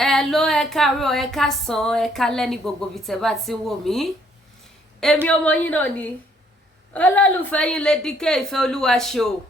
Hello, ẹ káàárọ̀, ẹ káàsán, ẹ kálẹ́ ní gbogbo ibi tẹ́ bá ti wò mí. Èmi ọmọ yín náà ni. Olólùfẹ́ yín Lady K Ìfẹ́ Olúwa show.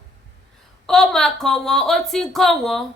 Ó máa kàn wọ́n, ó ti ń kàn wọ́n.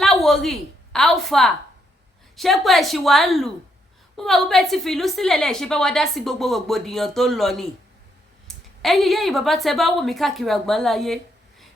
Lawori, Alpha. Ṣé pé ẹ ṣì wà ń lù? Mo máa wí bẹ́ẹ̀ ti fi ìlú sílẹ̀ lẹ̀ ṣe bá wa dá sí gbogbo rògbòdìyàn tó ń lọ ni. Ẹ̀yin yẹ́yìn bàbá tẹ́ bá wò mí káàkiri àgbáńláyé.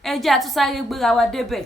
Ẹ jẹ́ àtúnṣáré gbéra wa débẹ̀.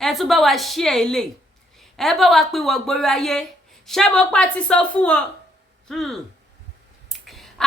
Ẹ tún bá wa share eléyìí. Ẹ bá wa pín wọ gbòòrò ayé. Ṣé mo pa ti sọ fún wọn?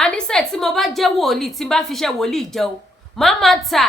Àníṣe tí mo bá jẹ́ wòlíì tí bá fi ṣe wòlíì jẹun máa tà.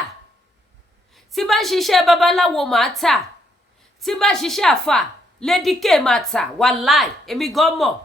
Tí bá ṣiṣẹ́ babaláwo máa tà. Tí bá ṣiṣẹ́ àfà Lady K máa tà. Wàláì èmi gan mọ̀.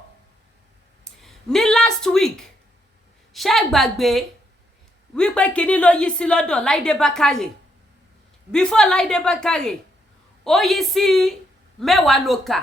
Ní last week ṣé gbàgbé wípé kíní ló yí sí lọ́dọ̀ Láìdé Bákàrè. Before Láìdé Bákàrè ó yí sí mẹ́wàá lókà,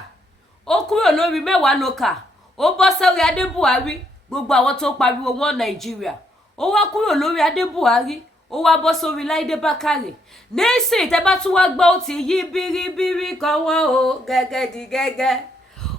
ó kúrò lórí mẹ́wàá lókà, ó bọ́ sórí Adé Buhari, gbogbo àwọn tó pariwo wọn Nàìjíríà, ó wá kúrò lórí Adé Buhari, ó wá bọ́ sórí Láìdé Bákàrè. Nísìnyí tẹ́ bá tún wá gbọ́ ó ti yí bíríbírí kan wọ́n o gẹ́gẹ́ di gẹ́gẹ́,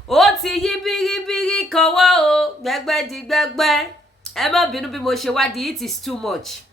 ó ti yí bíríbírí kan wọ́n o gbẹ́gbẹ́ di gbẹ́gbẹ́. Ẹ má bínú bí mo ṣe wá di it is too much.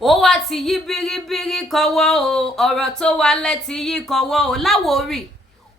Ó wá ti yí bíríbírí kan wọ́n o, ọ̀rọ̀ tó wá lẹ́ti yí kan wọ́n o. Lawori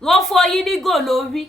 wọ́n fọ́ yín nígò lórí,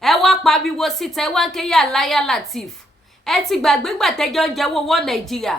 ẹ wá pariwo síta, ẹ wá kéyà láyà Latif. Ẹ ti gbàgbé nígbà tẹ́jọ́ ń jẹ́wọ́ wọ́n Nàìjíríà,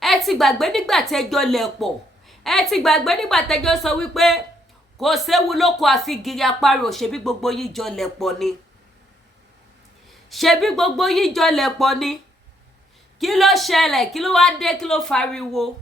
ẹ ti gbàgbé nígbà tẹ́jọ́ lẹ̀pọ̀, ẹ ti gbàgbé nígbà tẹ́jọ́ sọ wípé kò séwu lóko àfi gírí àparò. Ṣebí gbogbo yín jọ lẹ̀pọ̀ ni, ṣebí gbogbo yín jọ lẹ̀pọ̀ ni. Kí ló ṣẹlẹ̀? Kí ló wá dé? Kí ló fariwo?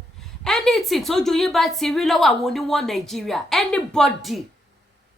Anything tójú yín bá ti rí lọ́wọ́ àwọn oníwọ̀n Nàìjíríà, anybody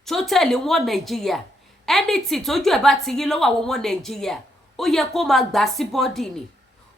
tó tẹ̀lé wọn Nàìjíríà, anything tójú ẹ̀ bá ti rí lọ́wọ́ àwọn wọn Nàìjíríà, ó yẹ kó máa gbà sí bọ́dì ni.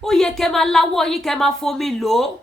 Ó yẹ kẹ́ máa láwọ́ yín, kẹ́ máa fomi lò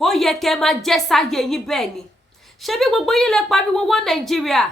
ó yẹ kẹ́ máa jẹ́ sáyé yín bẹ́ẹ̀ ni. Ṣebí gbogbo yín lè pariwo wọn Nàìjíríà,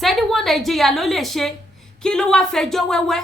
tẹ́ni wọn Nàìjíríà ló lè ṣe. Kí ló wá fẹjọ́ wẹ́wẹ́?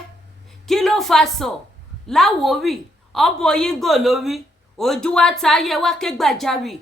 Kí ló fa sàn? Lawori ọbọ̀ yín gò lórí, ojú wa táyé wá ké gbàjarì.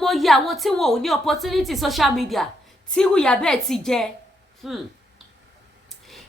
Mọyì àwọn tí wọn ò ní opportunity social media tí ìyá bẹ́ẹ̀ ti jẹ.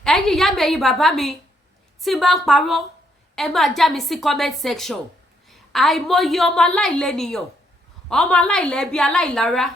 Ẹ̀yin ìyá mi, ẹ̀yin bàbá mi, tí bá ń parọ́ ẹ máa já mi sí comment section. Àìmọye ọmọ aláìlẹ́nìyàn, ọmọ aláìlẹ́bí, aláìlára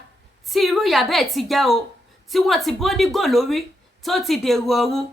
tí irú ìyá bẹ́ẹ̀ ti jẹ́ o, tí wọ́n ti bó nígò lórí tó ti dèrò ọ̀run.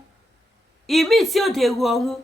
Ìmí tí ò dèrò ọ̀run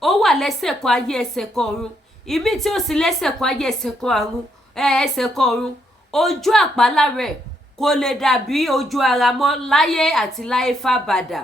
ó wà lẹ́sẹ̀ kan ayé ẹsẹ̀ kan ọ̀run. Ìmí tí ó sì lẹ́sẹ̀ kan ayé ẹsẹ̀ kan ọ̀run, ẹsẹ̀ kan ọ̀run. Ojú àpálá rẹ̀ kò lè dàbí ojú ara mọ́ láyé àti láyé fàbàdà.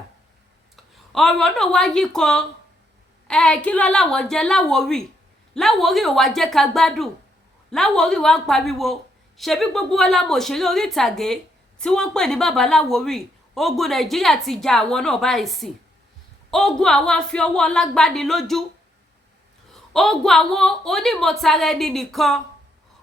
Ọ̀rọ̀ náà wá yí kan kí ló láwọn jẹ́ Lawori ò wá jẹ́ ká gbádùn. Lawori wá ń pariwo. Ṣebí gbogbo wọn lámọ̀ òṣèré orí ìtàgé tí wọ́n pè ní bàbá Lawori. Ogun Nàìjíríà ti ja àwọn náà báyìí sí. Ogun àwọn afi ọwọ́ lágbáni lójú, ogun àwọn onímọ̀tara ẹni nìkan.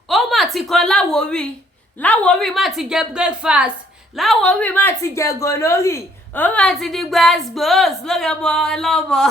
Ó mà ti kan Lawori má ti jẹ breakfast, Lawori má ti jẹ gòlórì, ó má ti di gbàgbós lórí ọmọ ọlọ́mọ.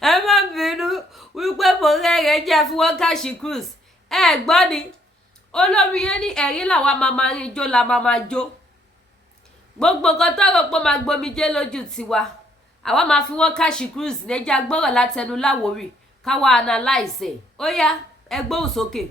Ẹ má bínú wípé mo rẹ́rẹ́ jẹ́ fún wọn káṣí cruise. Gbọ́ ni olórí yẹn ní ẹ̀rí làwọn máa rìn jó la máa jó. Gbogbo nǹkan tó rò pé máa gbomijé lójú tiwa, àwa máa fi wọ́n káṣí cruise ní ẹja gbọ́rọ̀ látẹnu Lawori káwa analyze ẹ̀. Ó yá ẹ gbóhùn sókè.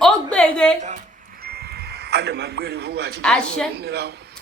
Ó gbére. Àṣẹ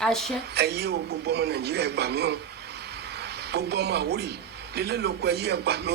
àṣẹ. Ẹyẹ o gbogbo ọmọ Nàìjíríà gbà mí o, gbogbo ọmọ Àwórì lílé lóko ẹyẹ gbà mí.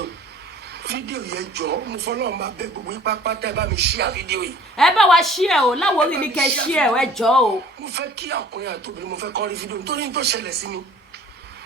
Fídíò yẹn jọ mo fọlọ́run máa bẹ gbogbo yín pátá ẹ bá mi share fídíò yìí. Ẹ bá wa share o, Lawori ní kẹ́ share ẹ jọ o. Mo fẹ́ kí ọkùnrin àti obìnrin mo fẹ́ kọ́ rí fídíò nítorí tó ṣẹlẹ̀ sí mi.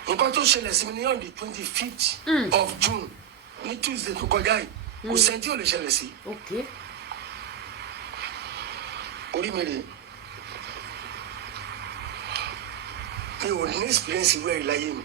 Nǹkan tó ṣẹlẹ̀ sí mi ní on the 25th of June ní Tuesday tó kọjá yìí kò sẹ́ni tí ò lè ṣẹlẹ̀ sí. Orí mi rè mi ò ní experience ìwé ẹ̀rí láyé mi.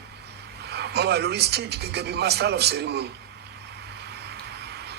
Mo wà lórí stage gẹ́gẹ́ bí master of ceremony.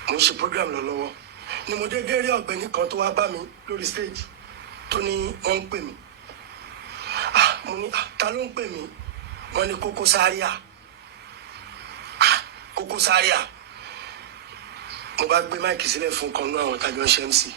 Mo ṣe program lọ́wọ́ ni mo dédé rí ọ̀gbẹ́ni kan tó wá bá mi lórí stage tó ní wọ́n ń pè mí. Mo ní ta ló ń pè mí? Wọ́n ní Koko Zaria. Koko Zaria. Mo bá gbé máìkì sílẹ̀ fún kan náà àwọn tájọ́ ń ṣe MC.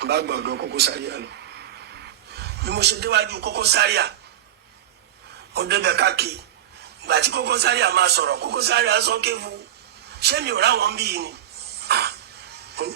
Mo bá gba ọ̀dọ̀ Koko Zaria lọ. bí mo ṣe déwájú Koko Zaria mo débẹ̀ káàkiri ìgbà tí Koko Zaria máa sọ̀rọ̀ Koko Zaria sọ kéwu ṣé mi ò ráwọn bí yìí ni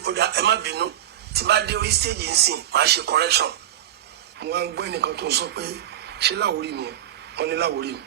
ó dá ẹ má bínú tí bá dé orí stage ń sìn máa ṣe correction. mo wá ń gbọ́ ẹnìkan tó ń sọ pé ṣé Lawori ni wọ́n ní Lawori ni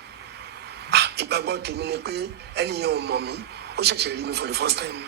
ìgbàgbọ́ tèmi ni pé ẹni yẹn ò mọ̀ mí ó ṣẹ̀ṣẹ̀ rí mi for the first time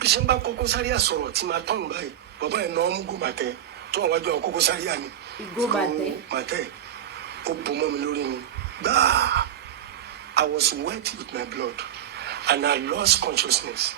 bí ṣe ń bá Koko Zaria sọ̀rọ̀ tí máa tán báyìí bàbá ẹ̀ náà ń gò màtẹ́ tó wọ́n wájú àwọn Koko Zaria ni ìgò màtẹ́ ó bò mọ́ mi lórí mi gbáà I was wet with my blood and I lost consciousness.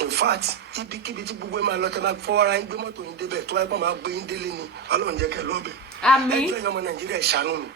In fact ibikíbi tí gbogbo ẹ máa lọ tẹ máa fọwọ́ ara yín gbé mọ́tò yín débẹ̀ tó wáyé pọ̀ máa gbé yín délé ni Ọlọ́run jẹ́ kẹ́ lọ́bẹ̀. Àmín. ẹjọ́ ẹ̀yàn ọmọ Nàìjíríà ṣàánú mi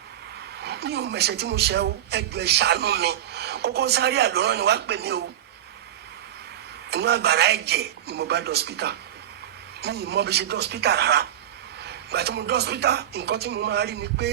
mi ò mẹ̀ṣẹ̀ tí mo ṣẹ̀ o ẹjọ́ ẹ ṣàánú mi Koko Zaria ló rán ni wá pè mí o inú àgbàrá ẹ̀jẹ̀ ni mo bá dọ́sítà mi ì mọ bí ṣe dọ́sítà rárá ìgbà tí mo dọ́sítà nǹkan tí mo máa rí ni pé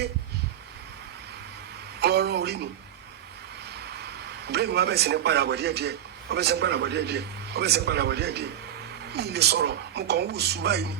wọ́n rán orí mi brain wa bẹ̀ sí ní padà bọ̀ díẹ̀díẹ̀ wọ́n bẹ̀ sí ní padà bọ̀ díẹ̀díẹ̀ wọ́n bẹ̀ sí ní padà bọ̀ díẹ̀díẹ̀ mi ì lè sọ̀rọ̀ mo kàn ń wò sùn báyìí ni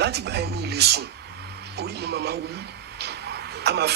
láti gbà yẹn mi ì lè sùn orí mi máa wú a máa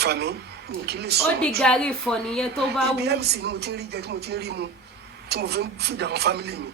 fà mí mi kì í lè sùn. ó di gàrí ìfọ̀ nìyẹn tó bá wú. ibi MC ni mo ti ń rí jẹ tí mo ti ń rí mu tí mo fi ń fìdí àwọn fámìlì mi.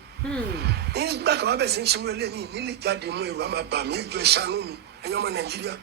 nígbà kan wá bẹ̀ sí ń ṣe wọlé mi nílé jáde mú èrò a máa bà mí ẹjọ́ ìṣàánú mi ẹ̀yin ọmọ Nàìjíríà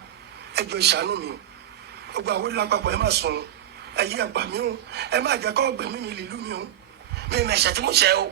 ẹjọ́ ìṣàánú mi ó gba owó lápapọ̀ ẹ má sùn ẹ̀yí ẹ̀gbà mi o ẹ má jẹ́ kọ́ ọ̀gbẹ̀mí mi lìlú mi o mi mẹ̀ṣẹ̀ tí mo ṣẹ̀ o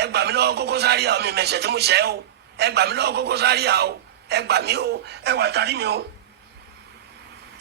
ẹ gbà mí lọ́wọ́ Koko Zaria o mi mẹ̀ṣẹ̀ tí mo ṣẹ̀ o ẹ gbà mí lọ́wọ́ Koko Zaria o ẹ gbà mí o ẹ wà tarí mi o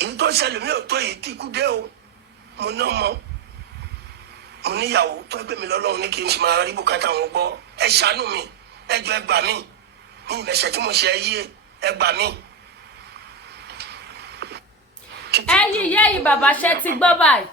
èyí tó ṣẹlẹ̀ mi ò tó èyí tí kú dé o mo ná ọmọ mo níyàwó tó ẹgbẹ́ mi lọ́lọ́run ní kí n ṣe máa rí bùkátà wọn gbọ́ ẹ ṣàánú mi ẹ jọ̀ọ́ ẹ gbà mí mi mẹ̀ṣẹ̀ tí mo ṣẹ̀ yí ẹ gbà mí. ẹ̀yin bàbá ṣe ti gbọ́ báyìí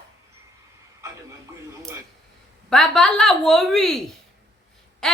bàbá Lawori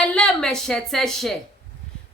ẹlẹ́mẹ̀ṣẹ̀ tẹ̀ṣẹ̀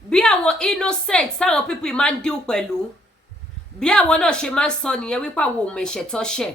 bí àwọn innocent táwọn pípì máa ń dín pẹ̀lú bí àwọn náà ṣe máa ń sọ nìyẹn wípé àwọn òun ẹ̀ṣẹ̀ tó ṣẹ̀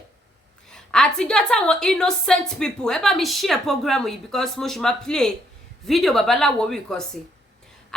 àtijọ́ táwọn innocent people ẹ bá mi share program yìí because mo ṣe máa play video bàbá Lawori kan sí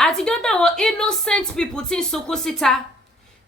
àtijọ́ táwọn innocent people ti ń sunkún síta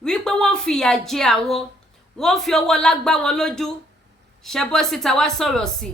wípé wọ́n fìyà jẹ àwọn wọ́n fi ọwọ́ lágbá wọn lójú ṣe bọ́ síta wá sọ̀rọ̀ sí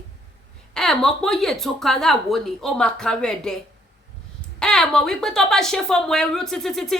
ẹ mọ̀ pé òye tó kára wò ni ó máa kárí ẹ̀dẹ́ ẹ mọ̀ wípé tó bá ṣe fọmọ ẹrú títí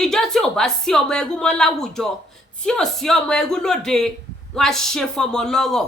ìjọ tí ò bá sí ọmọ ẹrú mọ́ láwùjọ tí ò sí ọmọ ẹrú lóde wọn á ṣe fọmọ lọ́rọ̀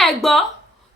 ẹ gbọ́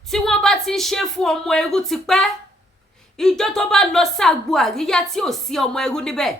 tí wọ́n bá ti ṣe fún ọmọ ẹrú tipẹ́ ìjọ tó bá lọ ságbo àríyá tí ò sí ọmọ ẹrú níbẹ̀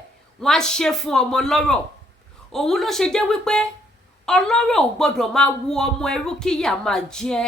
wọn á ṣe fún ọmọ lọ́rọ̀ òun ló ṣe jẹ́ wípé ọlọ́rọ̀ ò gbọ́dọ̀ máa wo ọmọ ẹrú kíyà máa jẹ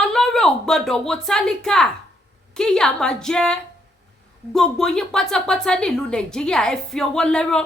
ọlọ́rọ̀ ò gbọ́dọ̀ wo tálíkà kíyà máa jẹ gbogbo yín pátápátá nílùú Nàìjíríà ẹ fi ọwọ́ lẹ́rọ̀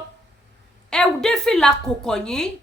ẹ dé fìlà kò kàn yín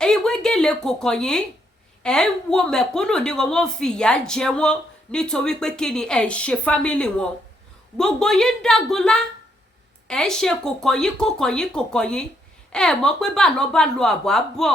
ewé gèlè kò kàn yín ẹ ń wo mẹ̀kúnnù ní wọn fi ìyà jẹ wọn nítorí pé kí ni ẹ ń ṣe fámìlì wọn gbogbo yín ń dágunlá ẹ ń ṣe kò kàn yín ẹ mọ̀ pé bá lo àbọ̀ àbọ̀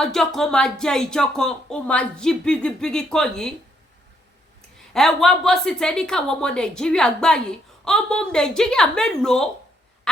ọjọ́ kan máa jẹ́ ìjọ kan ó máa yí bíríbírí kàn yín ẹ wá bọ́ síta ní káwọn ọmọ Nàìjíríà gbà yín ọmọ Nàìjíríà mélòó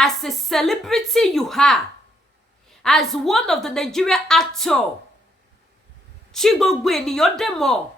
as a celebrity you are as one of the Nigerian actor tí gbogbo ènìyàn dẹ̀ mọ̀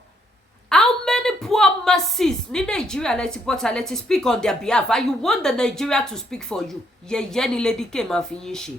how many poor masses ní Nàìjíríà let it speak on their behalf and you want the Nigeria to speak for you yẹ̀yẹ́ ni Lady K máa fi yín ṣe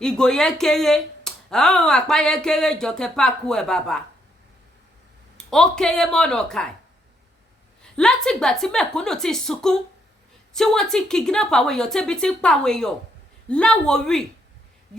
ìgò yẹn kéré àpá yẹn kéré jọkẹ́ pákó ẹ̀ bàbá ó kéré mọ́nà ọ̀ka ẹ̀ láti ìgbà tí mẹ̀kúnnù ti sunkún tí wọ́n ti kidnap àwọn èèyàn tẹ́bi ti ń pa àwọn èèyàn Lawori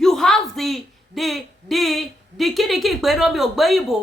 you have the kíníkì pé rọ́mi ògbóyìnbó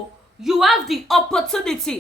you have the opportunity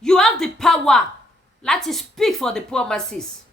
you have the power láti speak for the poor masses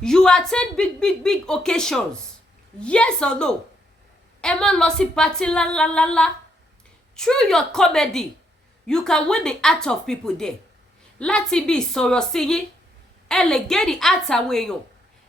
you attend big occasions yes or no ẹ má lọ sí party ńláńláńlá through your comedy you can win the heart of people there láti bí ìsọ̀rọ̀ sí yín ẹ lè get the heart àwọn èèyàn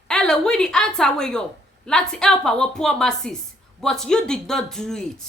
ẹ lè win the heart àwọn èèyàn láti help àwọn poor masses but you did not do it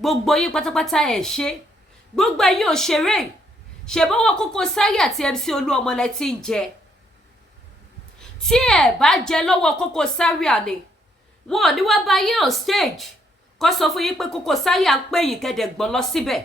gbogbo yín pátápátá ẹ ṣe gbogbo ẹ̀yin òṣèré ṣèbọwọ́ Koko Zaria àti MC Olúọmọ lẹ ti ń jẹ tí ẹ bá jẹ lọ́wọ́ Koko Zaria ni wọn ò ní wá bá yín on stage kó sọ fún yín pé Koko Zaria ń pè yín kẹ́dẹ̀ gbọ́n lọ síbẹ̀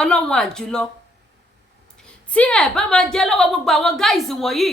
ọlọ́run àjùlọ tí ẹ bá máa jẹ lọ́wọ́ gbogbo àwọn guys wọ̀nyí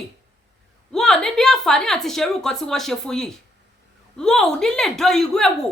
wọn ò ní àǹfààní àti ṣerú nǹkan tí wọ́n ṣe fún yìí wọn ò ní lè dán irú ẹ̀ wò.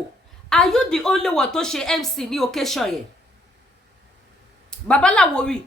Are you the only one tó ṣe MC ní occasion yẹn? Baba Lawori,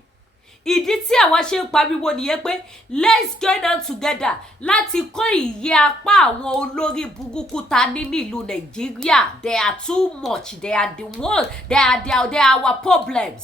ìdí tí àwa ṣe ń pariwo nìyẹn pé let's join hands together láti kọ́ ìyẹ́ apá àwọn olórí burúkú ta ní nílùú Nàìjíríà. They are too much. They are the ones. They are our problems.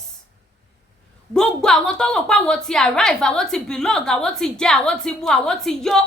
Gbogbo àwọn tó rò pé àwọn ti arrive, àwọn ti belong, àwọn ti jẹ, àwọn ti mu, àwọn ti yó.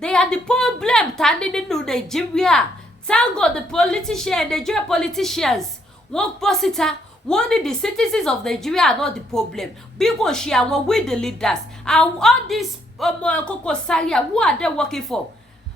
They are the problem ta ní nínú Nàìjíríà. Thank God the Nigerian politicians won't post it. One the citizens of Nigeria are not the problem. Because she are with the leaders. And all these Koko Zaria, who are they working for?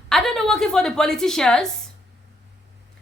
Are they not working for the politicians?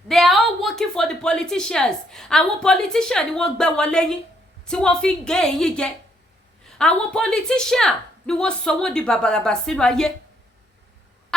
They are all working for the politicians. And one politician, they won't be one lẹ́yìn. Tí wọ́n fi gé èyí jẹ. Àwọn politician, ni wọ́n sọ wọ́n di bàbàràbà sínú ayé.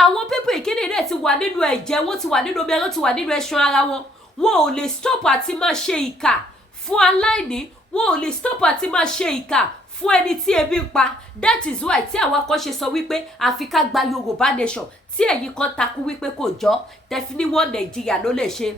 Àwọn pépè ìkéde rẹ̀ ti wà nínú ẹ̀jẹ̀ wọn, ti wà nínú omi ẹran, ti wà nínú ẹṣan ara wọn. Wọn ò lè stop àti máa ṣe ìkà fún aláìní. Wọn ò lè stop àti máa ṣe ìkà fún ẹni tí ebi ń pa. That is why tí àwọn kan ṣe sọ wípé àfi ká gba Yorùbá nation tí ẹ̀yin kan takú wípé kò jọ tẹ̀fíní wọn Nàìjíríà ló lè ṣe.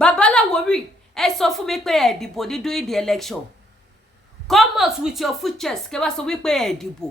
Baba Lawori, ẹ sọ fún mi pé ẹ dìbò ní during the election. Come out with your full chest kẹ́ wá sọ wípé ẹ dìbò.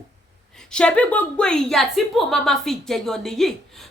Ṣebí gbogbo ìyà tí bò máa fi jẹyàn nìyí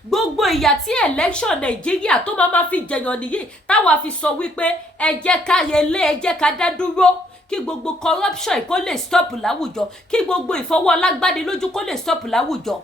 gbogbo ìyà tí election Nàìjíríà tó máa fi jẹyàn nìyí táwa fi sọ wípé ẹ jẹ́ ká relé ẹ jẹ́ ká dá dúró kí gbogbo corruption kó lè stop láwùjọ kí gbogbo ìfọwọ́ lágbáni lójú kó lè stop láwùjọ.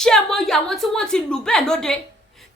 Ṣé ẹ mọ̀ àwọn tí wọ́n ti lù bẹ́ẹ̀ lóde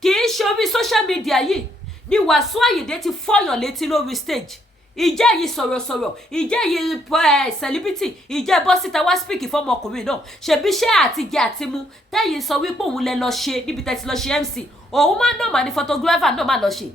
kì í ṣe orí social media yìí ni Wasiu Ayinde ti fọyàn létí lórí stage. Ìjẹ́ yìí sọ̀rọ̀sọ̀rọ̀ ìjẹ́ yìí celebrity ìjẹ́ bọ́ síta wá speak fọ́mọkùnrin náà ṣebí ṣé àtijẹ àtimu tẹ́yìn sọ wípé òun lẹ lọ ṣe níbi tẹ́tí lọ ṣe MC òun máa náà máa ní photographer náà máa lọ ṣe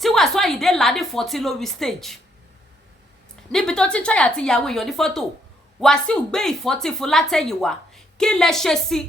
tí Wasiu Ayinde là ní 40 lórí stage níbi tó ti try àti ìyàwó èèyàn ní fọ́tò Wasiu gbé ìfọ́tí fún látẹ̀yìn wá kí lẹ ṣe sí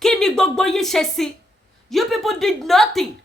kí ni gbogbo yín ṣe sí you people did nothing.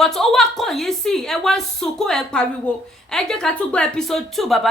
But ó wá kàn yín sí ẹ wá sunkún ẹ pariwo ẹ jẹ́ ká tún gbọ́ episode 2 Baba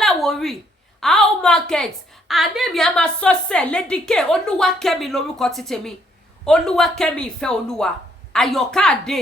Lawori how market àdèmí a máa sọ́sẹ̀ Lady K Olúwakẹ́mi lórúkọ ti tèmi Olúwakẹ́mi ìfẹ́ olúwa Àyọ̀ká Adé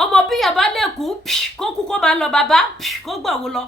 ọmọ bí yàbá lẹ́kùn kó kú kó máa lọ bàbá kó gbà wọn lọ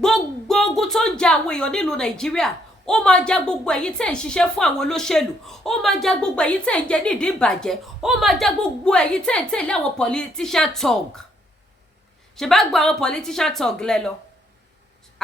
gbogbo ogun tó ń jà àwọn èèyàn nílùú Nàìjíríà ó máa já gbogbo ẹ̀yin tẹ́ ń ṣiṣẹ́ fún àwọn olóṣèlú ó máa já gbogbo ẹ̀yin tẹ́ ń jẹ nídìí ìbàjẹ́ ó máa já gbogbo ẹ̀yin tẹ́ ń tẹ̀lé àwọn politician talk ṣe bá gbọ́ àwọn politician talk lẹ lọ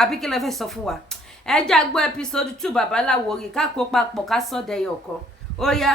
àbí kí lẹ fẹ́ sọ fún wa ẹ já gbọ́ episode 2 Baba Lawori ká kó papọ̀ ká sọ dẹyọ kan ó yá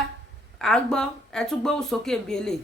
à ń gbọ́ ẹ tún gbóhùn sókè bí eléyìí.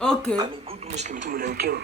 Okay. I'm a good Muslim tí mo lè ń kírun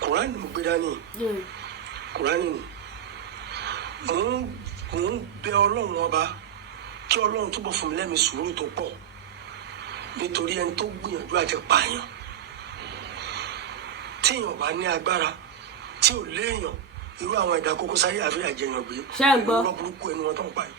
Kùránì mo gbé dání Kùránì ni mo ń bẹ Ọlọ́run ọba kí Ọlọ́run túbọ̀ fún mi lẹ́mìí sùúrù tó pọ̀ nítorí ẹni tó gbìyànjú àti pààyàn tí èèyàn bá ní agbára tí ò léèyàn irú àwọn ẹ̀dá Koko Zaria àfihàn jẹyàn gbé irú burúkú ẹni wọn tó ń pààyàn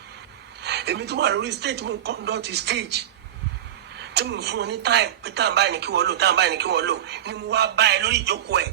èmi tó wà lórí stage mo ń conduct stage tí mo ń fún wọn ní time pé táwọn báyìí ní kí wọ́n lò táwọn báyìí ní kí wọ́n lò ni mo wá bá ẹ lórí ìjókòó ẹ̀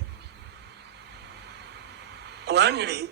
Kùránì rèé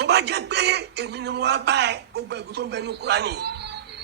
tó bá jẹ́ pé èmi ni mo wá bá ẹ gbogbo ẹ̀gún tó ń bẹ ní Kùránì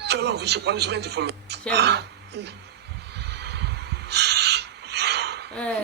tí Ọlọ́run fi ṣe punishment fún mi.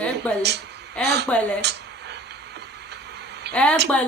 ẹ pẹ̀lẹ́.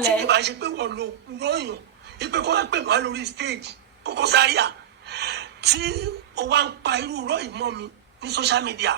tí ìbá ṣe pé wọ́n lo rọ́ọ̀yàn ipe kó wá pè wá lórí stage Koko Zaria tí ó wá ń pa irú rọ́ọ̀yì mọ́ mi ní social media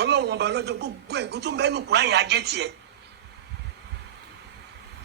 Ọlọ́run ọba lọ́jọ́ gbogbo ẹ̀gún tó ń bẹ ní Kùránì ajé tiẹ̀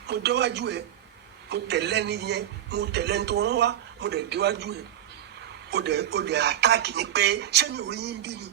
mo déwájú ẹ mo tẹ̀lé ní yẹn mo tẹ̀lé ní tó rán wá mo dẹ̀ déwájú ẹ o dẹ̀ àtáàkì ní pé ṣé mi ò rí yín bí ni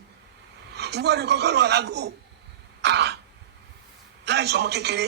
ìwọ ni kọ́kọ́ lọ alágbó láì sọmọ kékeré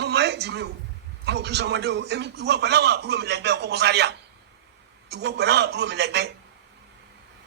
mo mọ èjì mi o mo kì í sọmọdé o èmi ìwọ pẹ̀lú àwọn àbúrò mi lẹ́gbẹ́ Koko Zaria ìwọ pẹ̀lú àwọn àbúrò mi lẹ́gbẹ́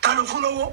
ta ló fún lọ́wọ́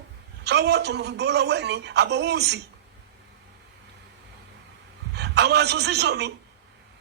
sọ́wọ́ tó mo fi gbọ́ lọ́wọ́ ẹ̀ ní àbọ̀wọ́ òsì àwọn association mi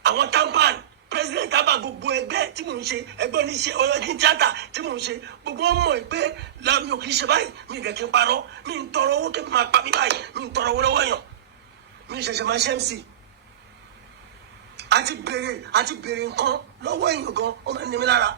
àwọn tampan president aba gbogbo ẹgbẹ́ tí mò ń ṣe ẹgbẹ́ oníṣẹ́ ọlọ́dún tíátà tí mò ń ṣe gbogbo wọn mọ̀ pé láàmì ò kì í ṣe báyìí mi ìdẹ̀kí ń parọ́ mi ń tọrọ owó kí n máa pa mí báyìí mi ń tọrọ owó lọ́wọ́ èèyàn mi ṣẹ̀ṣẹ̀ máa ṣe MC àti béèrè nǹkan lọ́wọ́ èèyàn gan ó máa ń ní mi lára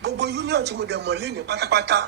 gbogbo union tí mo dẹ̀ mọ̀ lé ní pátápátá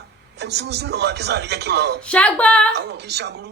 MC Muslim ọmọ akínsá lè jẹ́ kí n mọ̀ wọn. ṣàgbá àwọn kì í ṣàbúrú.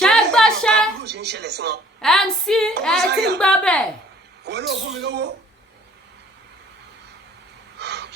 ṣàgbá ṣe ìṣòro ṣe ń ṣẹlẹ̀ sí wọn. MC ẹ ti ń gbọ́ bẹ́ẹ̀. wọ́n ló fún mi lówó.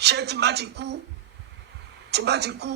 ṣé tí n bá ti kú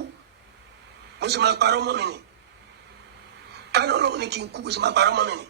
mo sì máa parọ́ mọ́ mi ni. kánú lóhùn ni kí n kú mo sì máa parọ́ mọ́ mi ni.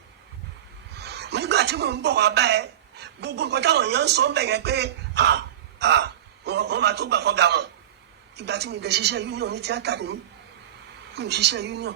nígbà tí mò ń bọ̀ wá bá ẹ gbogbo nǹkan táwọn èèyàn ń sọ ń bẹ̀ yẹn pé wọ́n máa tó gbà fọ́gà wọn. ìgbà tí mi dẹ̀ ṣiṣẹ́ union ní tíátà ni mi ò ṣiṣẹ́ union.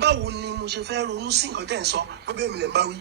báwo ni mo ṣe fẹ́ ronú sí nǹkan tẹ́ ń sọ bó bẹ́ẹ̀ mi lè bá wí.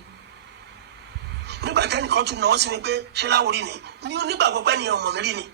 nígbà tẹ́nìkan tún náwó sí mi pé ṣé Láwòrí ni ní onígbàgbọ́ pẹ́ ni ọmọ mi rí ni.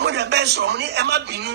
mo dẹ̀ bẹ́ẹ̀ sọ̀rọ̀ mo ní ẹ má bínú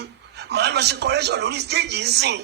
màá lọ ṣe correction lórí stage yìí sìn.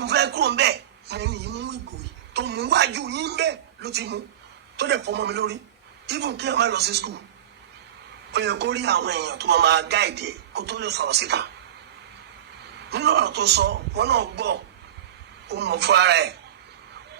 mo fẹ́ kúrò ń bẹ̀ ẹni yìí mú ìgò yìí tó mú wájú yín bẹ́ẹ̀ ló ti mú tó dẹ̀ fọmọ mi lórí even kí ẹ má lọ sí school. ó yẹ kó rí àwọn èèyàn tó máa gáìdì kó tó lè sọ̀rọ̀ síta. nínú ọ̀rọ̀ tó sọ wọn náà gbọ́ ó mọ̀ fún ara ẹ̀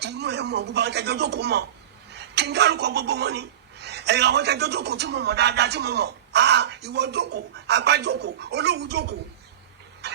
inú ẹ̀ mọ̀ gbogbo àwọn tẹ́jọ́ jókòó mọ̀ kí n dárúkọ gbogbo wọn ni ẹ̀yìn àwọn tẹ́jọ́ jókòó tí mo mọ̀ dáadáa tí mo mọ̀ ìwọ jókòó apá jókòó olówó jókòó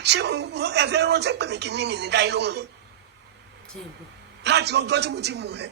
ṣé mo ẹ fẹ́ rántí pé mi kì í ní mi ní dáyé lóhùn ni láti ọjọ́ tí mo ti mọ̀ ẹ́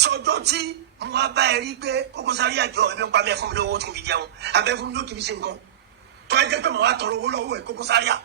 sọjọ́ tí mo wá bá ẹ rí pé Koko Zaria àjọ ẹbí ń pa mí ẹ fún mi lówó tí n fi jẹun abẹ́ fún mi ló kì í ṣe nǹkan tó ẹ jẹ́ pé mo wá tọrọ owó lọ́wọ́ ẹ Koko Zaria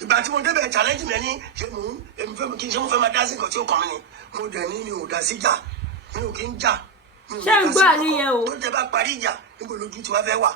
ìgbà tí mo débẹ̀ challenge mi ẹni ṣe mò ń èmi fẹ́ kí n ṣe mo fẹ́ máa dá sí nǹkan tí ó kàn mí ni mo dẹ̀ ní mi ò dá sí jà mi ò kí ń jà mi ò ṣé ń gbọ́ àníyàn o tó tẹ bá parí ìjà níbo lójú tí wàá fẹ́ wà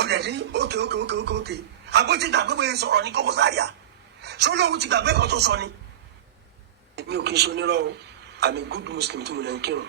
ọ̀dẹ̀ ní òkè àbó ti gbàgbé bóyá sọ̀rọ̀ ní Koko Zaria ṣó lóhun ti gbàgbé kan tó sọ ni. mi ò kí n ṣe onírọ̀ o I'm a good Muslim tí mo lè ń kírun.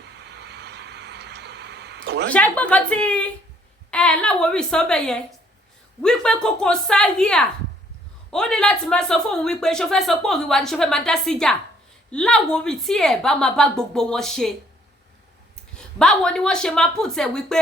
ṣé gbọ́ kan tí Láwòrí sọ́bẹ̀ yẹn wípé Koko Zaria ó ní láti máa sọ fóun wípé ṣó fẹ́ sọ pé òun wà ní ṣó fẹ́ máa dá síjà Láwòrí tí ẹ̀ bá máa bá gbogbo wọn ṣe báwo ni wọ́n ṣe máa put ẹ̀ wípé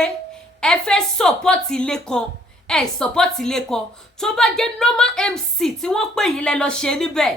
ẹ fẹ́ support ilé kan ẹ support ilé kan tó bá jẹ́ normal MC tí wọ́n pè yín lẹ lọ ṣe níbẹ̀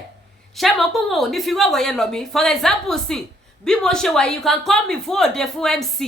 ṣé mọ̀ pé wọn ò ní fi wọ́wọ́ yẹn lọ mí for example sí bí mo ṣe wà you can call me fún òde fún MC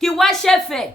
kí wá ṣẹ̀fẹ̀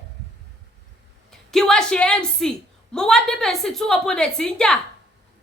kí wá ṣe MC mo wá débẹ̀ sí two opponent ń jà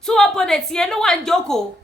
two opponent yẹn ló wà ń jókòó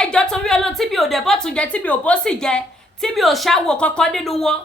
ẹjọ́ torí Ọlọ́run tí mi ò dẹ̀ bọ́tún jẹ tí mi ò bó sì jẹ tí mi ò ṣàwò kankan nínú wọn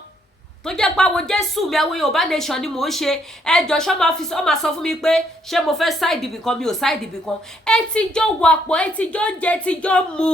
tó jẹ́ pé àwọn Jésù mi àwọn Yorùbá nation ni mò ń ṣe ẹjọ́ ṣọ́ máa sọ fún mi pé ṣé mo fẹ́ side ibì kan mi ò side ibì kan ẹ ti jọ wà pọ̀ ẹ ti jọ ń jẹ ẹ ti jọ ń mu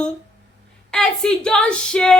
ẹ ti jọ ń ṣe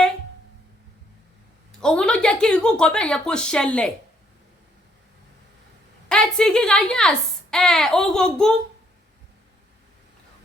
òun ló jẹ́ kí irú nǹkan bẹ́ẹ̀ yẹn kó ṣẹlẹ̀ ẹ ti ríra yas orogún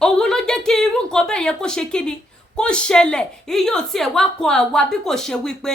òun ló jẹ́ kí irú nǹkan bẹ́ẹ̀ yẹn kó ṣe kíni kó ṣẹlẹ̀ iye ò tiẹ̀ wá kan àwa bí kò ṣe wípé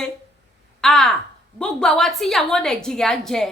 gbogbo àwa tíyàwó Nàìjíríà ń jẹ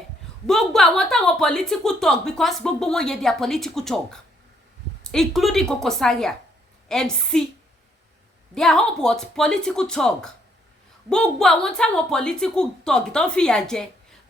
gbogbo àwọn táwọn political talk because gbogbo wọn yẹ their political talk including Koko Zaria MC they are all what political talk gbogbo àwọn táwọn political talk tó ń fìyà jẹ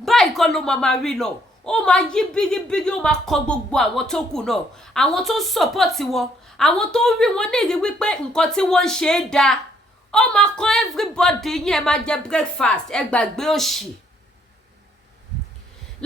báyìí kọ́ ló máa rí lọ ó máa yí bíríbírí ó máa kọ gbogbo àwọn tó kù náà àwọn tó ń support wọn àwọn tó rí wọn ní ìrí wípé nǹkan tí wọ́n ń ṣe é dáa ó máa kọ everybody yín ẹ máa jẹ breakfast ẹ gbàgbé òṣì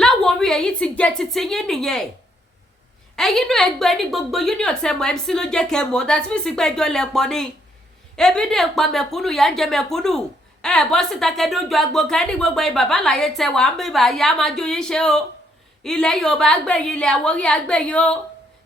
Láwòrí èyí ti jẹ titi yín nìyẹn ẹ̀yin náà ẹgbẹ́ ní gbogbo union tẹmọ MC ló jẹ́ kẹmọ that means pé ẹjọ́ lẹpọ ni ebi dé ń pa mẹ̀kúnnù yà ń jẹ mẹ̀kúnnù ẹ bọ́ síta kẹdójú agbo kẹ ní gbogbo ẹ bàbá láyé tẹ wà ń bèbà yá máa jó yín ṣe o ilẹ̀ Yorùbá agbẹ̀yìn ilẹ̀ Àwórì agbẹ̀yìn o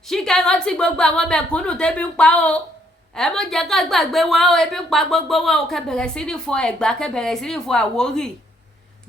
ṣíkẹ́ rántí gbogbo àwọn mẹ̀kúnnù tẹ́bí ń pa o ẹ mọ̀ jẹ́ ká gbàgbé wọn o ebi ń pa gbogbo wọn o kẹ́ bẹ̀rẹ̀ sí ní fọ Ẹ̀gbá kẹ́ bẹ̀rẹ̀ sí ní fọ Àwórì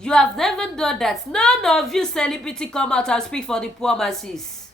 you have never done that none of you celebrity come out and speak for the poor masses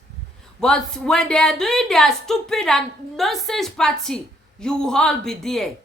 but when they are doing their stupid and nonsense party you will all be there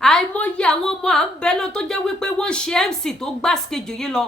àìmọye àwọn ọmọ à ń bẹ lọ tó jẹ́ wípé wọ́n ṣe MC tó gbàsíkejì yín lọ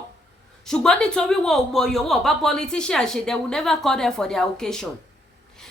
ṣùgbọ́n nítorí wọn ò mọ̀ọ́yọ̀ wọn bá politician ṣe they will never call them for their occasion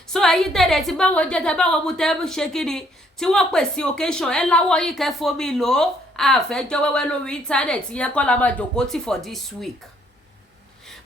so ẹ̀yin tẹ̀lé ti bá wọn jẹ tẹ bá wọn mú tẹ ṣe kí ni tí wọ́n pè sí occasion ẹ láwọ́ yìí kẹ́ fomi lò ó àfẹ́jọ́ wẹ́wẹ́ lórí íńtánẹ̀tì yẹn kọ́ la máa jòkó tì for this week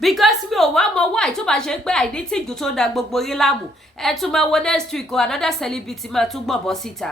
because mi ò wá mọ why tó bá ṣe pé àìní tìjú tó da gbogbo yín láàmú ẹ tún máa wo next week or another celebrity máa tún gbọ̀bọ̀ síta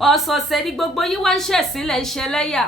ọ̀sọ̀ọ̀sẹ̀ ni gbogbo yín wá ń ṣẹ̀sílẹ̀ ń ṣẹlẹ́yà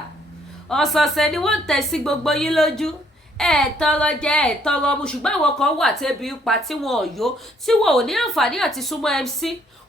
ọ̀sọ̀ọ̀sẹ̀ ni wọ́n ń tẹ̀ sí gbogbo yín lójú ẹ tọrọ jẹ ẹ tọrọ mu ṣùgbọ́n àwọn kan wà tẹ́bi pa tí wọn ò yó tí wọn ò ní àǹfààní àti súnmọ́ MC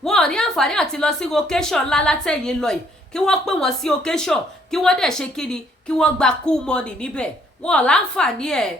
wọn ò ní àǹfààní àti lọ sí location ńlá látẹ̀yìn lọ yìí kí wọ́n pè wọ́n sí occasion kí wọ́n dẹ̀ ṣe kíni kí wọ́n gba cool money níbẹ̀ wọn ò láǹfààní ẹ̀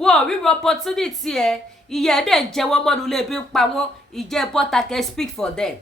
wọn ò ríro opportunity ẹ̀ ìyẹn dẹ̀ ń jẹ wọ́n mọ́nu lè bí ń pa wọ́n ìjẹ́ bọ́tà can speak for them.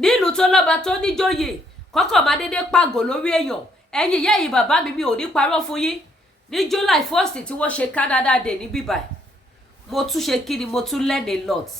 nílùú tó lọ́ba tó níjòyè kọ́kọ́ máa dédé pàgò lórí èèyàn ẹ̀yin ìyá yìí bàbá mi ò ní parọ́ fún yín ní July 1st tí wọ́n ṣe Canada Day ní bíbá mo tún ṣe kíni mo tún learn a lot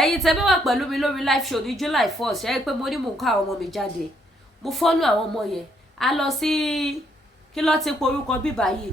ẹ̀yin tẹ́ bá wà pẹ̀lú mi lórí live show ní July 1st ẹ pé mo ní mò ń kọ́ àwọn ọmọ mi jáde mo follow àwọn ọmọ yẹn a lọ sí kí ló ti pe orúkọ bíbá yìí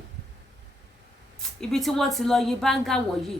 ibi tí wọ́n ti lọ yin báńgá wọ̀nyí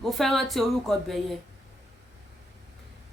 mo fẹ́ rántí orúkọ bẹ̀ yẹn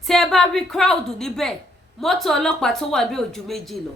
tí ẹ bá rí crowd níbẹ̀ mọ́tò ọlọ́pàá tó wà bí ojú méjì lọ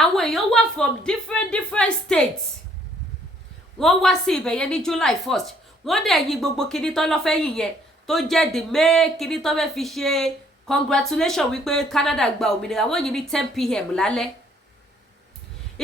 àwọn èèyàn wá from different states wọ́n wá sí ibẹ̀ yẹn ní July 1st wọ́n dẹ̀ yin gbogbo kinní tán lọ́fẹ́ yìn yẹn tó jẹ́ the main kinní tán fẹ́ fi ṣe congratulation wípé Canada gba òmìnira wọ́n yìn ní 10 p.m. lálẹ́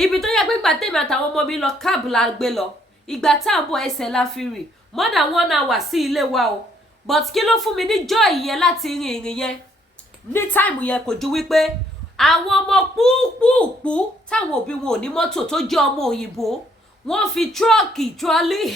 ibi tó yẹ pé ìgbà tèmi àtàwọn ọmọ mi lọ cab la gbé lọ ìgbà tá à ń bọ̀ ẹsẹ̀ la fi rìn more than 1 hour sí ilé wa o but kí ló fún mi ní joy yẹn láti rin ìrìn yẹn ní time yẹn kò ju wípé àwọn ọmọ púpùpù táwọn òbí wọn ò ní mọ́tò tó jẹ́ ọmọ òyìnbó wọ́n fi trolley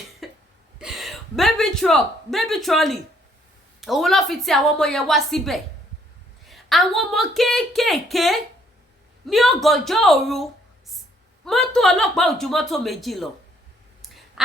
baby trolley òun ló fi ti àwọn ọmọ yẹn wá síbẹ̀ àwọn ọmọ kéékèèké ní ọ̀gànjọ́ òru mọ́tò ọlọ́pàá ò ju mọ́tò méjì lọ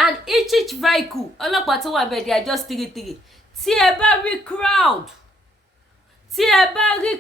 and each vehicle ọlọ́pàá tó wà bẹ́ẹ̀ they are just 3 tí ẹ bá rí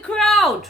crowd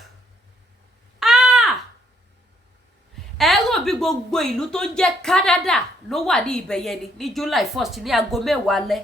ẹ rò bí gbogbo ìlú tó ń jẹ́ Canada ló wà ní ibẹ̀ yẹn ní July 1st ní aago 10 alẹ́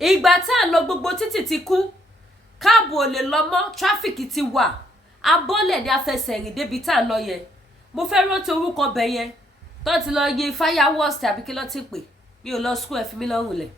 ìgbà tá à ń lọ gbogbo títì ti kú káàbù ò lè lọ mọ́ tráfíkì ti wà abọ́lẹ̀ ní afẹsẹ̀rìn débi tá à ń lọ yẹn mo fẹ́ rántí orúkọ bẹ̀ yẹn tó ti lọ yin fireworks tàbí kí ló ti pè mi ò lọ school ẹ fi mí lọ́rùn lẹ̀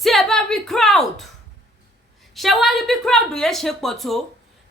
tí ẹ bá rí crowd ṣe wá rí bí crowd yẹn ṣe pọ̀ tó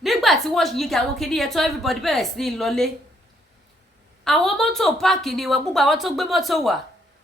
nígbà tí wọ́n yí kí àwọn kìíní yẹn tó everybody bẹ̀rẹ̀ sí ní lọlé àwọn mọ́tò páàkì ni wọn gbogbo àwọn tó gbé mọ́tò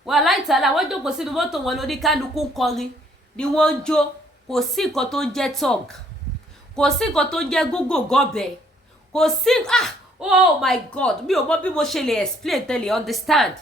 wà láìtàlá wọ́n jókòó sínú mọ́tò wọn lóníkálukú ń kọrin ni wọ́n ń jó kò sí nǹkan tó ń jẹ́ tug kò sí nǹkan tó ń jẹ́ gúgò gọ́bẹ̀ kò sí oh my god mi ò mọ bí mo ṣe lè explain tẹ́lẹ̀ understand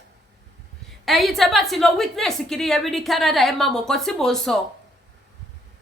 ẹ̀yin tẹ́ bá ti lọ witness kìíní yẹn rí ní Canada ẹ máa mọ̀ nǹkan tí mò ń sọ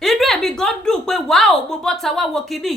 inú ẹ̀mí gan dùn pé wow mo bọ́ta wá wo kìíní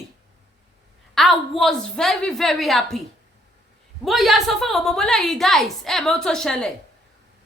I was very happy mo yà sọ fún àwọn ọmọ lẹ́yìn guys ẹ mọ̀ tó ṣẹlẹ̀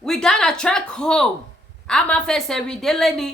we gonna trek home a máa fẹsẹ̀ rìn délé ni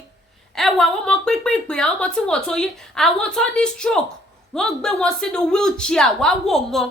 ẹ wo àwọn ọmọ pínpín àwọn ọmọ tí wọ́n tó yí àwọn tó ní stroke wọ́n gbé wọn sínú wheelchair wá wò wọn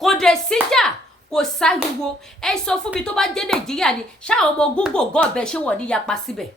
kò dẹ̀ síjà kò sáriwo ẹ sọ fún mi tó bá jẹ́ Nàìjíríà ni ṣáwọn ọmọ gúngò gọ́ọ̀bẹ ṣé wọ́n ní yapa síbẹ̀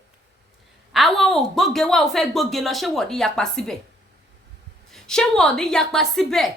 àwọn ògbóge wa ò fẹ́ gbóge lọ ṣé wọ́n ní yapa síbẹ̀ ṣé wọ́n ní yapa síbẹ̀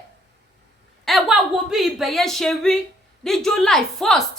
ẹ wá wo bí ibẹ̀ yẹn ṣe rí ní July 1st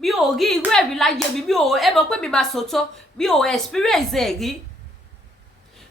mi ò rí irú ẹ̀rí láyé mi ẹ mọ̀ pé mi máa sòótọ́ mi ò experience ẹ̀ rí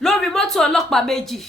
lórí mọ́tò ọlọ́pàá méjì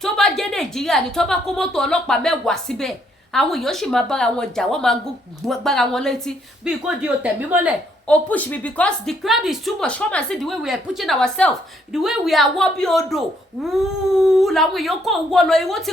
tó bá jẹ́ Nàìjíríà ni tó bá kó mọ́tò ọlọ́pàá 10 síbẹ̀ àwọn èèyàn sì máa bára wọn jà wọ́n máa gbára wọn létí bí kò di òtẹ̀mí mọ́lẹ̀ o push me because the crowd is too much come and see the way we are pushing ourselves the way we are wọ́ bí odò wúúú làwọn èèyàn kàn ń wọ́ lọ èrò ti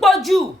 pọ̀ jù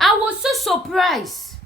I was so surprised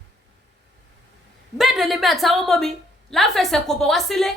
bẹ́ẹ̀ dẹ̀ lèmi àtàwọn ọmọ mi láfẹsẹ̀ kò bọ̀ wá sílé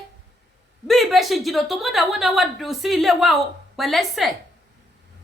bí ibẹ̀ ṣe jìnnà tó more than 1 hour dùn sí ilé wa o pẹ̀lẹ́sẹ̀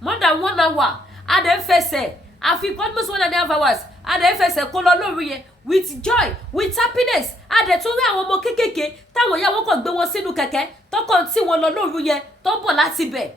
more than 1 hour a dẹ̀ ń fẹsẹ̀ àfi almost 1.5 hours a dẹ̀ ń fẹsẹ̀ kó lọ lórí yẹn with joy with happiness a dẹ̀ tún rí àwọn ọmọ kékèké táwọn ìyá wọn kàn gbé wọn sínú kẹ̀kẹ́ tọkàn tí wọn lọ lórí yẹn tó ń bọ̀ láti bẹ̀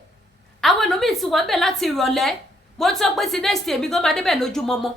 àwọn ẹlòmíín tí wọ́n ń bẹ̀ láti ìrọ̀lẹ́ mo tọ́ pé ti next year mi gan máa débẹ̀ lójúmọmọ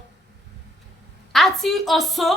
àti ọ̀sán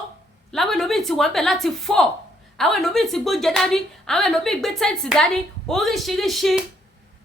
láwọn ẹlòmíì ti wà ń bẹ̀ láti 4 àwọn ẹlòmíì ti gbóúnjẹ dání àwọn ẹlòmíì gbé tẹ́ǹtì dání oríṣiríṣi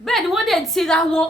bẹ́ẹ̀ ni wọ́n dẹ̀ ń tira wọn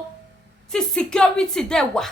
tí security dẹ̀ wà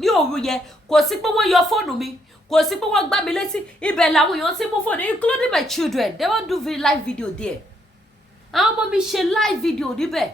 ní òru yẹn kò sí pé wọ́n yọ fóònù mi kò sí pé wọ́n gbá mi létí ibẹ̀ làwọn èèyàn ti mú fóònù including my children they won't do live video there àwọn ọmọ mi ṣe live video níbẹ̀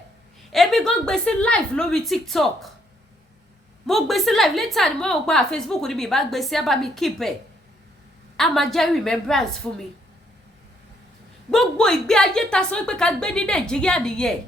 èmi gan gbé sí live lórí TikTok mo gbé sí live later ni mo gba Facebook ni mi bá gbé sí ẹ bá mi keep ẹ a máa jẹ́ remembrance fún mi gbogbo ìgbé ayé ta sọ pé ká gbé ní Nàìjíríà nìyẹn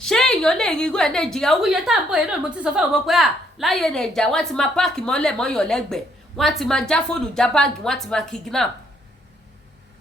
ṣé èèyàn lè rí irú ẹ̀ Nàìjíríà owó yẹn tá à ń bọ̀ yẹn náà mo ti sọ fún àwọn ọmọ pé láyé Nàìjà wọ́n ti máa páàkì mọ́lẹ̀ mọ́yàn lẹ́gbẹ̀ẹ́ wọ́n ti máa já fóònù já báàgì wọ́n ti máa kidnap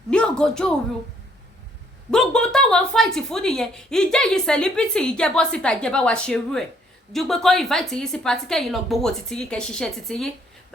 ní ọ̀gànjọ́ òru gbogbo táwọn fight fún nìyẹn ìjẹ́ yìí celebrity ìjẹ́ bọ́ síta ìjẹ́ bá wa ṣerú ẹ̀ ju pé kọ́ invite yín sí party kẹ́yìn lọ gbowó títí yín kẹ́ ṣiṣẹ́ títí yín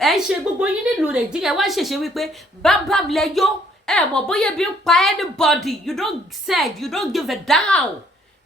ẹ̀ ń ṣe gbogbo yín nílùú Nàìjíríà wá ṣèṣe wípé bámbám lẹ́yọ́ ẹ̀ mọ̀ bóyá bí ń pa anybody you don't said you don't give a down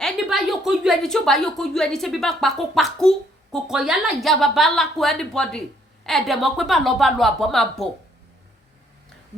ẹni bá yóò kojú ẹni tí ó bá yóò kojú ẹni tí bí bá pakópakú kò kọ̀ yálà ìyá bàbá ńlá kó anybody ẹ̀ dẹ̀ mọ̀ pé bá lọ àbọ̀ máa bọ̀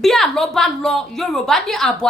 bí àlọ́ bá lọ Yorùbá ní àbọ̀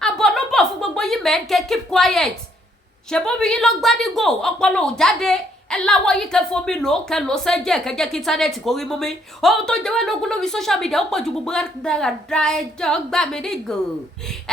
á bọ̀ ló bọ̀ fún gbogbo yín mẹ́ kẹ́ keep quiet ṣèbómi yín lọ gbádígò ọpọlọ ò jáde ẹ láwọ́ yín kẹ́ fomi lò ó kẹ́ lò ó sẹ́jẹ̀ kẹ́ jẹ́ kí íńtánẹ́ẹ̀tì kó rí mú mi ohun tó jẹ́ wá lógún lórí social media ó pọ̀ ju gbogbo dáradára ẹjọ́ gbà mí nígò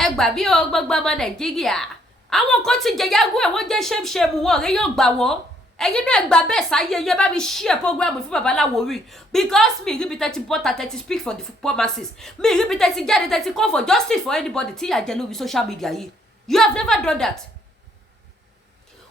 ẹ gbà bí o gbogbo ọmọ Nàìjíríà àwọn kan ti jẹyàgò ẹ wọ́n jẹ́ ṣéṣemù wọn ọ̀rẹ́ yóò gbà wọ́n ẹ̀yin náà gbà bẹ́ẹ̀ sáyé yẹ bá mi share program fún bàbá Lawori because mi ríbi tẹ́tí bọ́tà tẹ́tí speak for the poor masses mi ríbi tẹ́tí jáde tẹ́tí call for justice for anybody tí ìyà jẹ lórí social media yìí you have never done that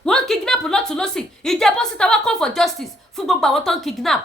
wọ́n kidnap lọ́tún lọ́sì ìjẹ́bọ́ síta wá call for justice fún gbogbo àwọn tó ń kidnap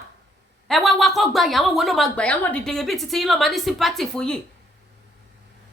ẹ wá wá kọ́ gbà yín àwọn wo ló máa gbà yín àwọn dìdìrín bíi titi yín ló máa ní sympathy fún yín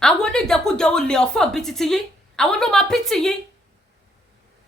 àwọn oníjẹkújẹ olè ọ̀fọ̀ bíi titi yín àwọn ló máa pity yín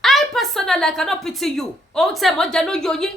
I personally I cannot pity you ohun tẹ́ mọ́ jẹ ló yọ yín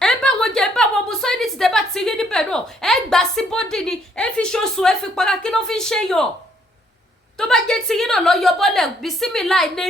ẹ bá wọn jẹ ẹ bá wọn mú sọ́yìn ní tìtẹ́ bá ti rí níbẹ̀ náà ẹ gbà sí bọ́dì ni ẹ fi ṣoṣù ẹ fi para kí ló fi ń ṣe yàn tó bá jẹ́ tí yín náà lọ yọ bọ́lẹ̀ bí sími láì ní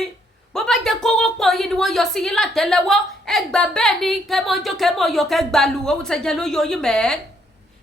bó bá jẹ́ kówó pọ̀ yín ni wọ́n yọ sí yín látẹ́lẹwọ́ ẹ gbà bẹ́ẹ̀ ni kẹ́mọ́ ọjọ́ kẹ́mọ́ ọyọ kẹ́ gbàlù ohun tẹ́ jẹ ló yọ yín mẹ́ẹ́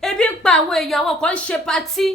ebi ń pa àwọn èèyàn àwọn kan ń ṣe patí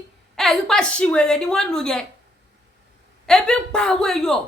ẹ rí pa ṣìwèrè ni wọ́n nù yẹn ebi ń pa àwọn èèyàn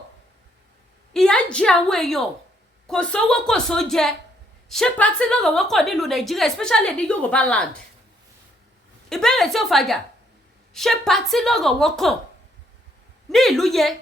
ìyà ń jẹ àwọn èèyàn kò sówó kò sóúnjẹ ṣé patí lọ́rọ̀ wọ́n kọ̀ nílùú Nàìjíríà especially ní Yorùbá land ìbéèrè tí ó fàjà ṣé patí lọ́rọ̀ wọ́n kọ̀ ní ìlú yẹn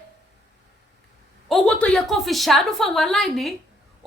owó tó yẹ kó fi ṣàánú fáwọn aláìní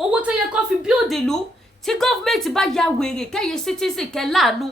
owó tó yẹ kó fi build ìlú tí gọ́ọ̀mẹ̀ntì bá ya wèrè kẹ́yìn citizen kẹ́ láàánú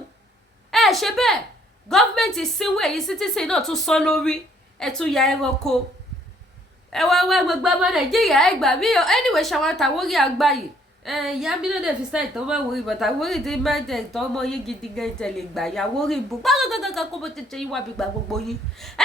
ẹ ṣe bẹ́ẹ̀ gọ́ọ̀mẹ̀ntì sínwó ẹ̀yìn citizen náà tún sán lórí ẹ tún ya ẹranko ẹ wá gbogbo ọmọ Nàìjíríà ẹ gbà mí o anyway ṣàwọn Àwórì àgbáyé ìyá mi lóde fi sáì tọ́ mọ́ Àwórì bàtà Àwórì tí máa jẹ ìtọ́ ọmọ yín gidi gan tẹ̀lé gbà yà Àwórì bù gbàgbàgbàgbà kó bó tètè yín wá bí gbà gbogbo yín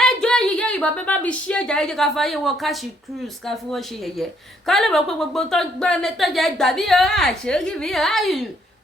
ẹjọ́ ẹ̀yìn yẹ́ ìbọn bẹ́ẹ̀ bá mi ṣí ẹ̀jà ẹ̀jẹ̀ ká fáyé wọn káṣí cruise ká fi wọ́n ṣe yẹ̀yẹ́ ká lè mọ̀ pé gbogbo tó gbọ́n lé tọ́jà ẹgbà mí o àṣírí mi o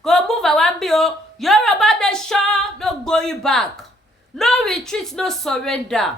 kò move àwa bí o Yorùbá nation no going back no retreat no surrender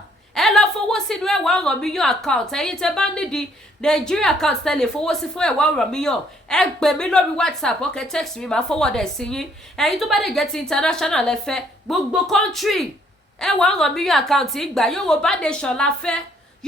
ẹ lọ fowó sínú ẹ̀wà Ọ̀rànmíyàn account ẹ̀yin tẹ́ bá nídìí Nigeria account tẹ́ lè fowó sí fún ẹ̀wà Ọ̀rànmíyàn ẹ pè mí lórí WhatsApp ọkẹ text mi máa forward ẹ̀ sí yín ẹ̀yin tó bá lè jẹ́ ti international ẹ fẹ́ gbogbo country ẹ̀wà Ọ̀rànmíyàn account ìgbà Yorùbá nation la fẹ́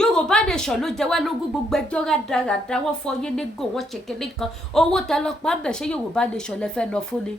Yorùbá nation ló jẹ wá lógún gbogbo ẹjọ́ rádaràda wọ́n fọ yín nígò wọ́n ṣe kéde kan owó tẹ́ lọ pa bẹ̀ ṣé Yorùbá nation lẹ fẹ́ lọ fún ni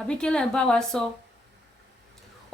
àbí kí lẹ́ ń bá wa sọ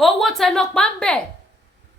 owó tẹ́ lọ pa bẹ̀.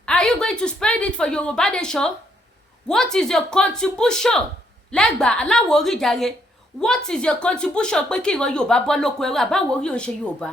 Are you going to spend it for Yorùbá nation? What is your contribution? Lẹ́gbàá Aláwòrí jàre. What is your contribution pé kí ìran Yorùbá bọ́ lóko ẹrú àbáwòrí ò ṣe Yorùbá?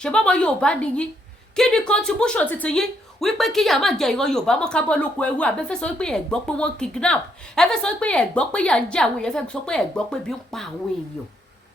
Ṣé bọ́mọ Yorùbá ni yín? Kí ni contribution titi yín? Wípé kí yà má jẹ ìran Yorùbá mọ́ ká bọ́ lóko ẹrú àbẹ́ fẹ́ sọ pé ẹ gbọ́ pé wọ́n kidnap. Ẹ fẹ́ sọ pé ẹ gbọ́ pé yà ń jẹ àwọn èèyàn fẹ́ sọ pé ẹ gbọ́ pé bí ń pa àwọn èèyàn.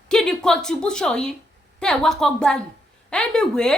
Kí ni contribution yín? Tẹ́ ẹ wá kọ́ gbà yín. Anyway,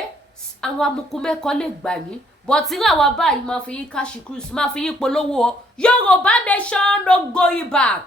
àwọn amukumẹ́kọ lè gbà yín. But tí àwọn báyìí máa fi yín cash cruise máa fi yín polówó Yorùbá nation no going back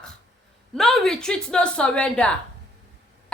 no retreat no surrender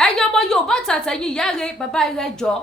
ẹ̀yin ọmọ Yorùbá tàtẹ̀yìn ìyá rẹ̀ bàbá rẹ̀ jọ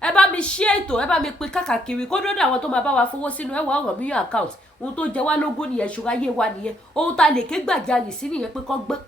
ẹ bá mi share ètò, ẹ bá mi pín káàkiri kó dọ́dọ̀ àwọn tó máa bá wa fowó sínú ẹwà ọ̀rọ̀ mílíọ̀n account. Ohun tó jẹ wá lógún nìyẹn, ṣòro ayé wa nìyẹn, ohun tá lè ké gbàjarì sí nìyẹn pé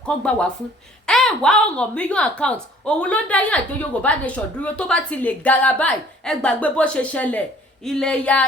kọ́ gbà wá fún. Ẹwà ọ̀rọ̀ mílíọ̀n account òun ló dá yín àjọ Yorùbá nation dúró. Tó bá ti lè gara báyìí ẹ gbàgbé bó ṣe ṣẹlẹ̀. Iléyá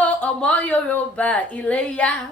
o ọmọ Yorùbá, iléyá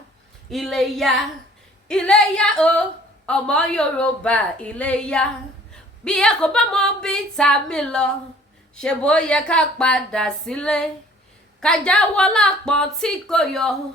o ọmọ Yorùbá, iléyá. Bí ẹ kò bá mọ bí ta mi lọ, ṣe bó yẹ ká padà sílé, ká jáwọ́ lápọ̀n tí kò yọ,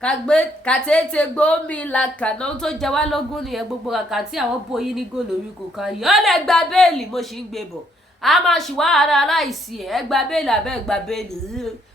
ká tètè gbómi làkàná. Tó jẹ wá lógún nìyẹn, gbogbo kàkà tí àwọn bóyí ní gòlò orí kò ká yọ lẹ gba béèlì. Mo sì ń gbé bọ̀, a máa ṣì wá ara aláìsí ẹ gba béèlì àbẹ́ gba béèlì.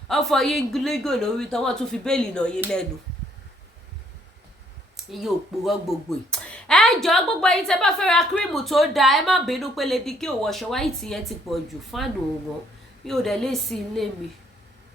Ọ̀fọ̀ yín gílígò lórí tọwọ́ tún fi béèlì nà yín lẹ́nu. Iye òpùrọ́ gbogbo ẹ jọ gbogbo ẹ̀yin tẹ́ bá fẹ́ ra kírìmù tó dáa, ẹ má bínú pé Lady K ò wọṣọ wáìtì yẹn ti pọ̀ jù, fáànù wọn mi ò dẹ̀ lè sí ilé mi.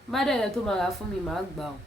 Má dẹ̀rẹ̀ tó máa ra fún mi máa gbà ọ́.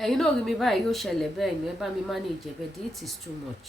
Ẹ̀yin náà rí mi báyìí yóò ṣẹlẹ̀ bẹ́ẹ̀ ni, ẹ bá mi manage ẹ̀ bẹ́ẹ̀. It is too much.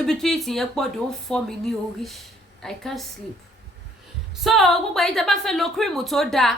Ibi tí ìtì yẹn pọ̀ dé ó fọ́ mi ní orí. I can't sleep. So gbogbo ẹ̀yin tẹ́ bá fẹ́ lo kírìmù tó dáa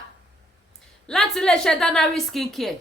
láti iléeṣẹ́ Danari skincare,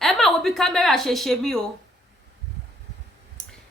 ẹ má wo bí kámẹ́rà ṣe mí o.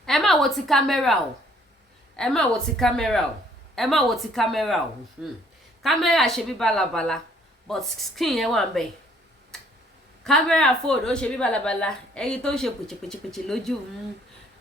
Ẹ má wo ti kámẹ́rà o. Ẹ má wo ti kámẹ́rà o. Ẹ má wo ti kámẹ́rà o. Kámẹ́rà ṣe bí balabala but skin yẹn wà ńbẹ̀. Kámẹ́rà phone ó ṣe bí balabala, ẹ̀yin tó ń ṣe pìchìpìchìpìchì lójú.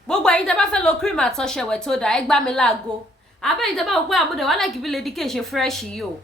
Gbogbo ẹ̀yin tẹ́ bá fẹ́ lo cream àtọṣẹwẹ̀ tó dáa, ẹ gbá mi láago. Àbẹ́ ẹ̀yin tẹ́ bá wò pé àmúdẹ̀ wà láìkí bí Lady K ṣe fresh yìí o.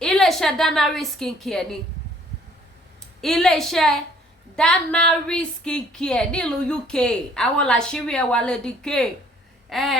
Iléeṣẹ́ Danari skincare ni. Iléeṣẹ́ Danari skincare nílùú UK. Àwọn làṣírí ẹwà Lady K.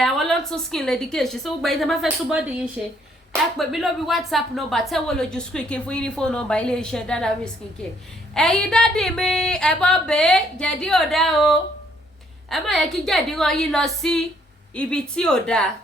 Àwọn ló ń tún skin Lady K ṣe. So gbogbo ẹ̀yin tẹ́ bá fẹ́ tún bọ́dì yín ṣe, ẹ pè mí lórí WhatsApp number tẹ́wọ́ lójú screen kí n fún yín ní phone number iléeṣẹ́ Danari skincare. Ẹ̀yin dádì mi ẹ bọ́ bẹ́ẹ̀ jẹ̀dí ò dá o. Ẹ má yẹ kí jẹ̀dí rán yín lọ sí ibi tí ò dáa.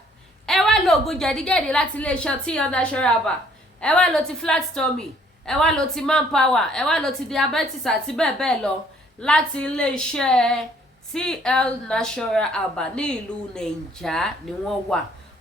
Ẹ wá lo oògùn jẹ̀díjẹ̀dí láti iléeṣẹ́ T natural bar. Ẹ wá lo ti flat tummy. Ẹ wá lo ti manpower. Ẹ wá lo ti diabetes àti bẹ́ẹ̀ bẹ́ẹ̀ lọ láti iléeṣẹ́ TL natural bar ní ìlú Nàìjíríà ni wọ́n wà.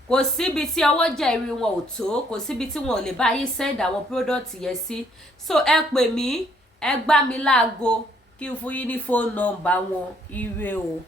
Kò síbi tí ọwọ́ jẹ̀rí wọn ò tó, kò síbi tí wọn ò lè bá yín send àwọn product yẹn sí. So ẹ pè mí, ẹ gbá mi láago kí n fún yín ní phone number wọn. Ire o.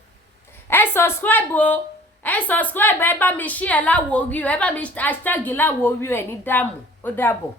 Ẹ subscribe o. Ẹ subscribe, ẹ bá mi share láwo orí o. Ẹ bá mi hashtag láwo orí o ẹ ní dààmú. Ó dàbọ̀.